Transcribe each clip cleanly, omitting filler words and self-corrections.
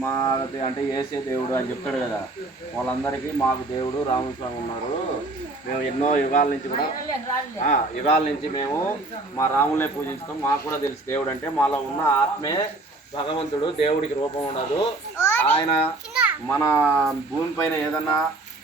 మాది అంటే ఏసే దేవుడు అని చెప్తాడు కదా, వాళ్ళందరికీ మాకు దేవుడు రామస్వామి ఉన్నారు. మేము ఎన్నో యుగాల నుంచి మేము మా రాములనే పూజిస్తాం. మాకు కూడా తెలుసు దేవుడు అంటే మాలో ఉన్న ఆత్మే భగవంతుడు. దేవుడికి రూపం ఉండదు. ఆయన మన భూమిపైన ఏదన్నా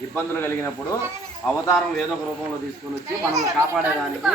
ఇబ్బందులు కలిగినప్పుడు అవతారం ఏదో ఒక రూపంలో తీసుకుని వచ్చి మనల్ని కాపాడేదానికి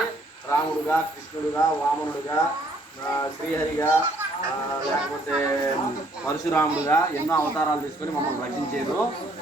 రాముడుగా, కృష్ణుడుగా, వామనుడుగా, శ్రీహరిగా, లేకపోతే పరశురాముడుగా ఎన్నో అవతారాలు తీసుకొని మమ్మల్ని రక్షించారు.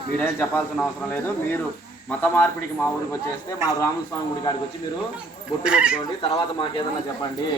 మీరేం చెప్పాల్సిన అవసరం లేదు. మీరు మత మార్పిడికి మా ఊరికి వచ్చేస్తే మా రామస్వామి గుడి కాడికి వచ్చి మీరు బొట్టు పెట్టుకోండి. తర్వాత మాకేదన్నా చెప్పండి.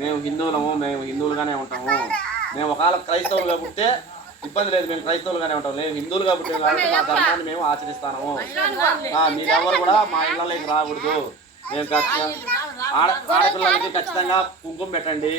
మేము హిందువులుగానే ఉంటాము. మేము ఒకవేళ క్రైస్తవులుగా పుట్టే ఇబ్బంది లేదు, మేము క్రైస్తవులుగానే ఉంటాం. మేము హిందువులుగా పుట్టాము కాబట్టి మా ధర్మాన్ని మేము ఆచరిస్తాము. మీరెవరు కూడా మా ఇళ్ళలోకి రాకూడదు. మేము ఆడపిల్లలకి ఖచ్చితంగా కుంకుమ పెట్టండి.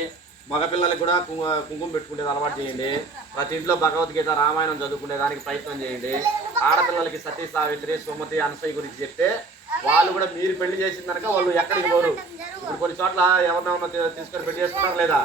మగపిల్లలకి కూడా కుంకుమ పెట్టుకునేది అలవాటు చేయండి. ప్రతి ఇంట్లో భగవద్గీత, రామాయణం చదువుకునే దానికి ప్రయత్నం చేయండి. ఆడపిల్లలకి సతీ సావిత్రి, సుమతి, అనసూయ గురించి చెప్తే వాళ్ళు కూడా మీరు పెళ్లి చేసిన కనుక వాళ్ళు ఎక్కడికి పోరు. ఇప్పుడు కొన్ని చోట్ల ఎవరినైనా తీసుకొని పెళ్లి చేసుకున్నారు లేదా,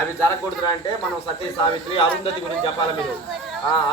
అవి జరగకూడదు అంటే మనం సతీ సావిత్రి, అరుంధతి గురించి చెప్పాలి. మీరు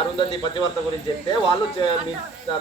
అరుంధతి పతివర్త గురించి చెప్తే వాళ్ళు మీ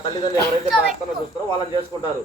తల్లిదండ్రులు ఎవరైతే భర్తను చూస్తారో వాళ్ళని చేసుకుంటారు.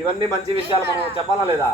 ఇవన్నీ మంచి విషయాలు మనం చెప్పాలా లేదా?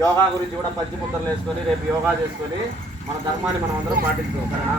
యోగా గురించి కూడా పంచిముద్రలు వేసుకొని రేపు యోగా చేసుకొని మన ధర్మాన్ని మనం అందరం పాటిస్తాం. సరేనా?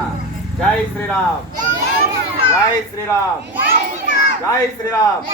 జై శ్రీరామ్, జై శ్రీరామ్, జై శ్రీరామ్.